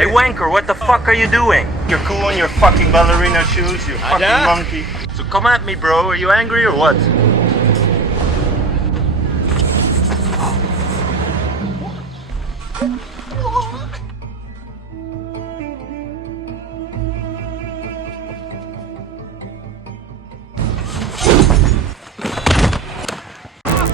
Hey wanker, what the fuck are you doing? You're cool in your fucking ballerina shoes, you fucking monkey. So come at me, bro. Are you angry or what?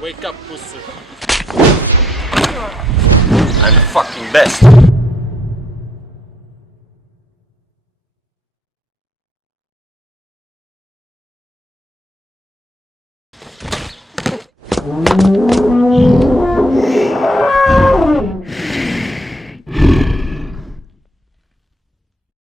Wake up, pussy. I'm the fucking best.